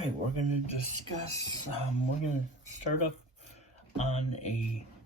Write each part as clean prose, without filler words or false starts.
right, we're going to discuss, we're going to start up on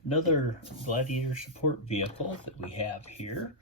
another Gladiator Support Vehicle that we have here.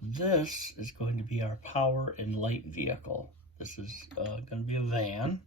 This is going to be our power and light vehicle. This is going to be a van.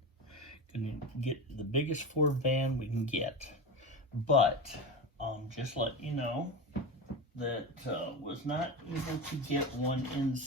Going to get the biggest Ford van we can get. But just let you know that was not able to get one in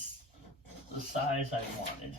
the size I wanted.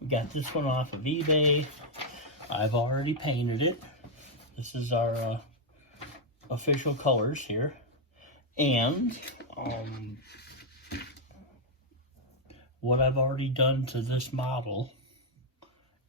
We got this one off of eBay. I've already painted it. This is our official colors here. And what I've already done to this model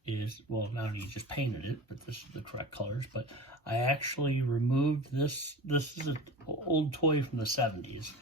is, well, not only just painted it, but this is the correct colors, but I actually removed this. This is an old toy from the 70s,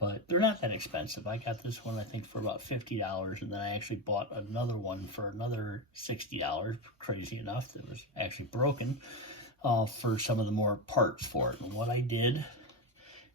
but they're not that expensive. I got this one, I think, for about $50, and then I actually bought another one for another $60, crazy enough. That was actually broken for some of the more parts for it. And what I did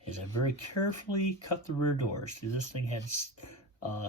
is I very carefully cut the rear doors. See, this thing had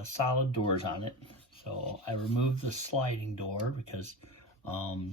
solid doors on it. So I removed the sliding door because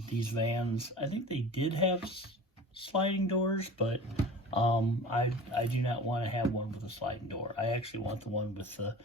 these vans, I think they did have sliding doors, but I do not want to have one with a sliding door. I actually want the one with the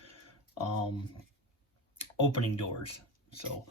opening doors. So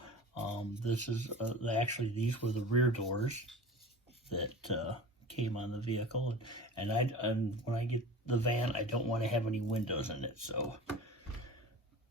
this is actually, these were the rear doors that came on the vehicle, and when I get the van, I don't want to have any windows in it. So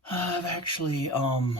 I've actually I'm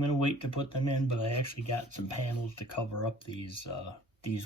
gonna wait to put them in, but I actually got some panels to cover up these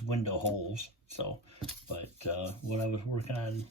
window holes. So, but what I was working on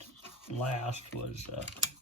last was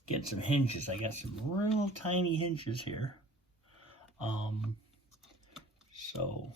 get some hinges. I got some real tiny hinges here. So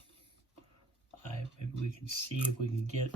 maybe we can see if we can get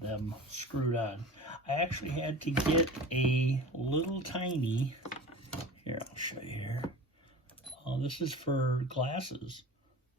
them screwed on. I actually had to get a little tiny, here, I'll show you here. This is for glasses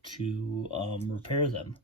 to repair them.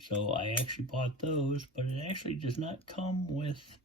So I actually bought those, but it actually does not come with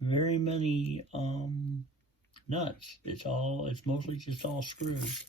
very many nuts. It's mostly just all screws.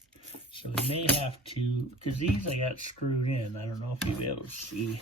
So you may have to, because these I got screwed in. I don't know if you'll be able to see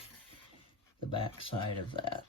the back side of that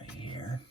right here.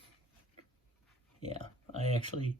Yeah, I actually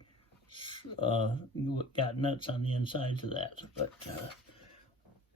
got nuts on the insides of that, but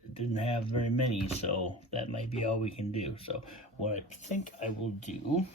it didn't have very many, so that might be all we can do. So what I think I will do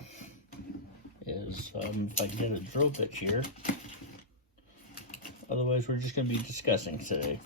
is, if I can get a drill bit here, otherwise we're just going to be discussing today.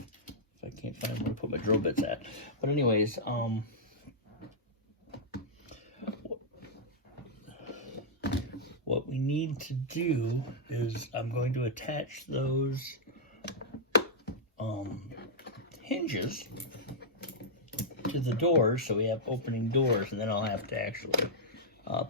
If I can't find where to put my drill bits at. But anyways, what we need to do is I'm going to attach those hinges to the doors, so we have opening doors, and then I'll have to actually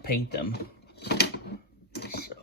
paint them. So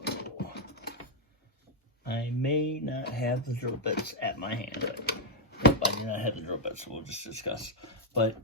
I may not have the drill bits at my hand. Nope, I do not have the drill bits, so we'll just discuss. But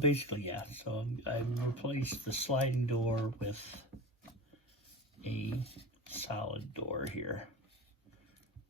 basically, yeah. So I replaced the sliding door with a solid door here.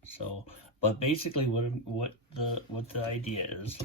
So, but basically, what the idea is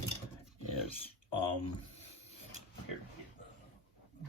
here,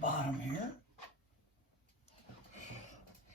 bottom here.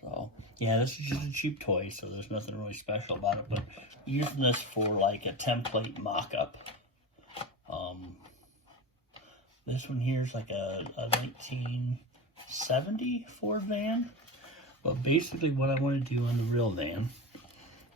So yeah, this is just a cheap toy, so there's nothing really special about it. But using this for like a template mock-up. This one here is like a 1970 Ford van. But basically what I want to do on the real van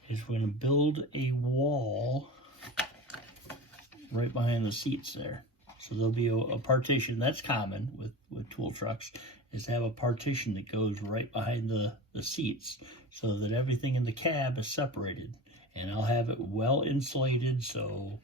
is we're going to build a wall right behind the seats there. So there'll be a partition. That's common with tool trucks, is to have a partition that goes right behind the seats so that everything in the cab is separated. And I'll have it well insulated, so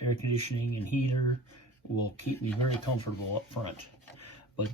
air conditioning and heater will keep me very comfortable up front. But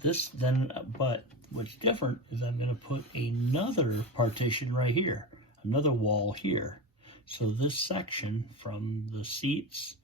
what's different is I'm going to put another partition right here, another wall here. So this section from the seats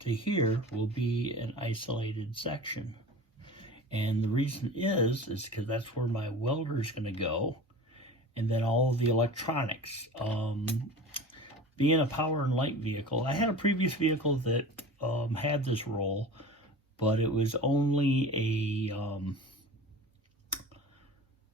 to here will be an isolated section. And the reason is because that's where my welder is going to go, and then all of the electronics. being a power and light vehicle, I had a previous vehicle that had this roll, but it was only a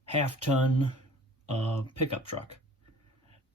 half-ton pickup truck.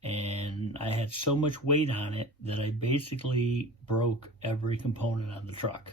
And I had so much weight on it that I basically broke every component on the truck.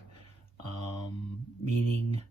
Meaning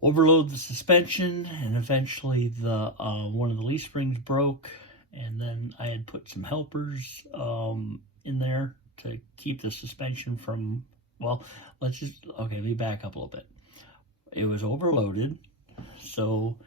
overload the suspension, and eventually the one of the leaf springs broke, and then I had put some helpers in there to keep the suspension from, well, let me back up a little bit. It was overloaded, so,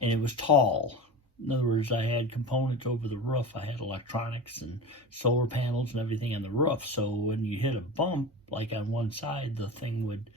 and it was tall. In other words, I had components over the roof. I had electronics and solar panels and everything on the roof. So when you hit a bump, like on one side, the thing would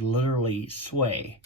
literally sway,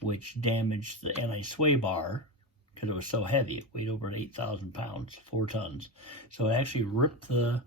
which damaged the anti-sway bar because it was so heavy. It weighed over 8,000 pounds, 4 tons. So it actually ripped the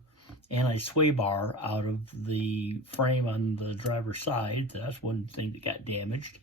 anti-sway bar out of the frame on the driver's side. That's one thing that got damaged.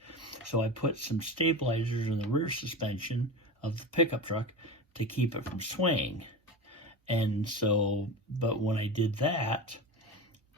So I put some stabilizers in the rear suspension of the pickup truck to keep it from swaying. And so, but when I did that,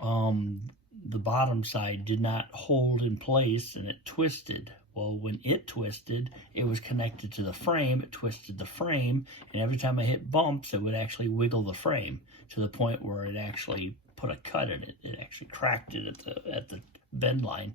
the bottom side did not hold in place and it twisted. Well, when it twisted, it was connected to the frame. It twisted the frame, and every time I hit bumps, it would actually wiggle the frame to the point where it actually put a cut in it. It actually cracked it at the bend line.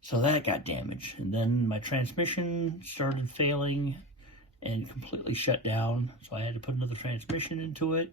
So that got damaged. And then my transmission started failing and completely shut down. So I had to put another transmission into it.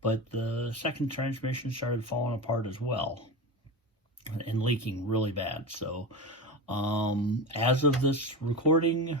But the second transmission started falling apart as well and leaking really bad. So as of this recording,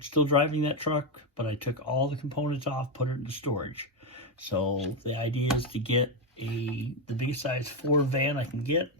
still driving that truck, but I took all the components off, put it into storage. So the idea is to get the biggest size Ford van I can get,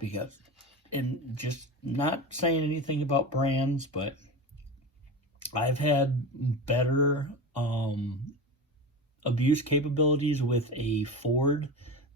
because, and just not saying anything about brands, but I've had better abuse capabilities with a Ford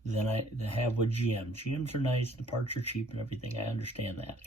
than I have with GM. GMs are nice, the parts are cheap and everything, I understand that.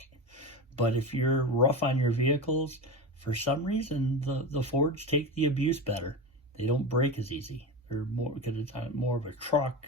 But if you're rough on your vehicles, for some reason, the Fords take the abuse better. They don't break as easy. They're more, because it's more of a truck,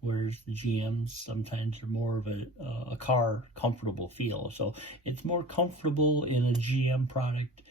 whereas the GMs sometimes are more of a car comfortable feel. So it's more comfortable in a GM product,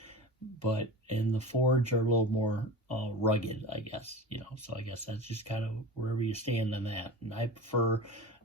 and the Fords are a little more rugged, I guess, so I guess that's just kind of wherever you stand on that. And I prefer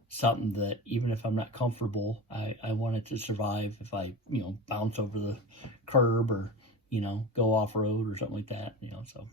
something that even if I'm not comfortable, I want it to survive if I, bounce over the curb or, go off road or something like that, so.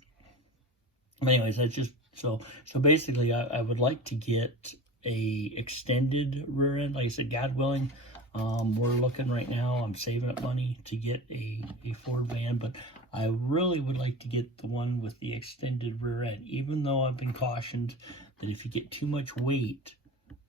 But anyways, that's just, so basically I would like to get a extended rear end. Like I said, God willing, we're looking right now, I'm saving up money to get a Ford van, but I really would like to get the one with the extended rear end, even though I've been cautioned that if you get too much weight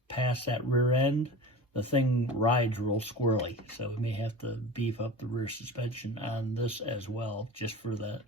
past that rear end, the thing rides real squirrely. So we may have to beef up the rear suspension on this as well, just for that,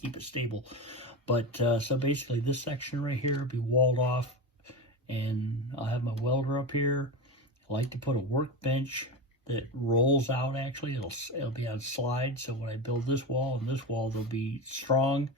keep it stable. But so basically this section right here will be walled off, and I'll have my welder up here. I like to put a workbench that rolls out. Actually, it'll be on slides, so when I build this wall and this wall, there'll be strong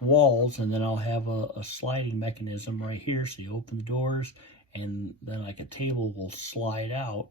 walls, and then I'll have a sliding mechanism right here. So you open the doors, and then like a table will slide out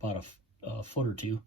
about a foot or two,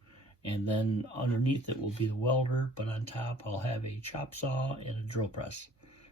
and then underneath it will be the welder, but on top I'll have a chop saw and a drill press.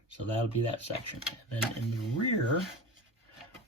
So that'll be that section. And then in the rear,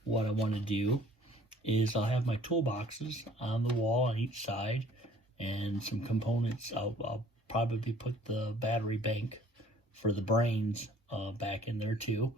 what I want to do is I'll have my toolboxes on the wall on each side, and some components. I'll probably put the battery bank for the brains back in there too.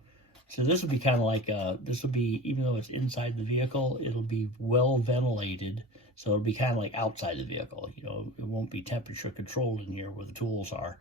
So this will be kind of like, this will be, even though it's inside the vehicle, it'll be well ventilated. So it'll be kind of like outside the vehicle. It won't be temperature controlled in here where the tools are.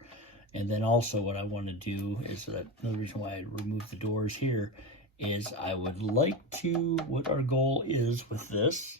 And then also what I want to do is that another reason why I removed the doors here is I would like to, what our goal is with this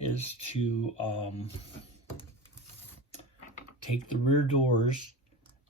is to take the rear doors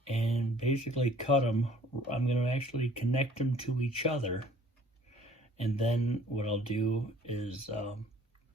and basically cut them. I'm going to actually connect them to each other, and then what I'll do is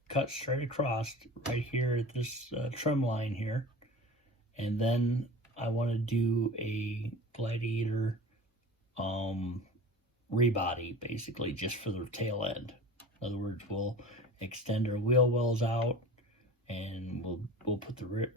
cut straight across right here at this trim line here, and then I want to do a Gladiator rebody, basically, just for the tail end. In other words, we'll extend our wheel wells out, and we'll put the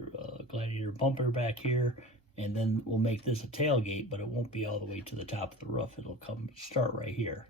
Gladiator bumper back here, and then we'll make this a tailgate, but it won't be all the way to the top of the roof. It'll start right here.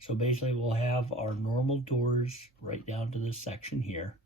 So basically, we'll have our normal doors right down to this section here,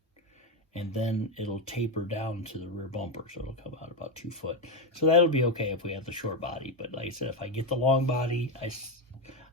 and then it'll taper down to the rear bumper, so it'll come out about 2 foot. So that'll be okay if we have the short body. But like I said, if I get the long body,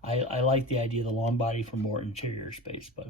I like the idea of the long body for more interior space. But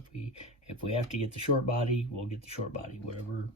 if we have to get the short body, we'll get the short body, whatever,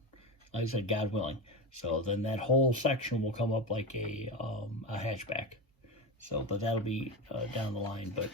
like I said, God willing. So then that whole section will come up like a hatchback. So, but that'll be down the line. But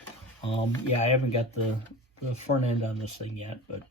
yeah, I haven't got the front end on this thing yet, but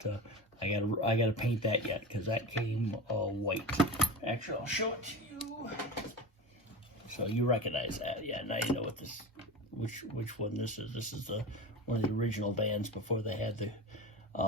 I gotta paint that yet, because that came white. Actually, I'll show it to you. So you recognize that. Yeah, now you know what this, which one this is. This is one of the original vans before they had the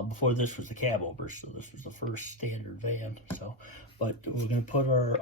before this was the cab over, so this was the first standard van. So, but we're gonna put our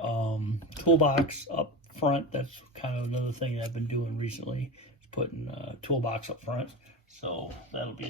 toolbox up front. That's kind of another thing I've been doing recently, is putting toolbox up front. So that'll be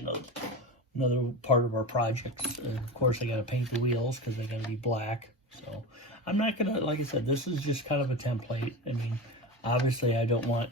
another part of our projects. And of course, I got to paint the wheels because they got to be black. So I'm not gonna, like I said, this is just kind of a template. I mean, obviously, I don't want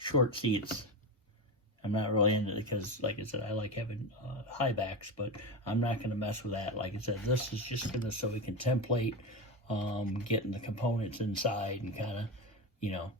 short seats. I'm not really into it because, like I said, I like having high backs, but I'm not going to mess with that. Like I said, this is just going to, so we can template getting the components inside, and kind of, you know,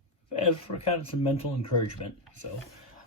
for kind of some mental encouragement. So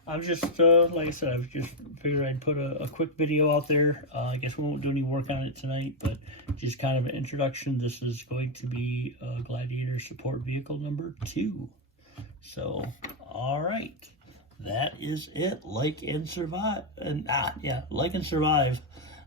I'm just, like I said, I just figured I'd put a quick video out there. I guess we won't do any work on it tonight, but just kind of an introduction. This is going to be Gladiator Support Vehicle number 2. So, all right. That is it. Like and survive. And like and survive.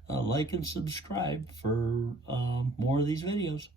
Like and subscribe for more of these videos.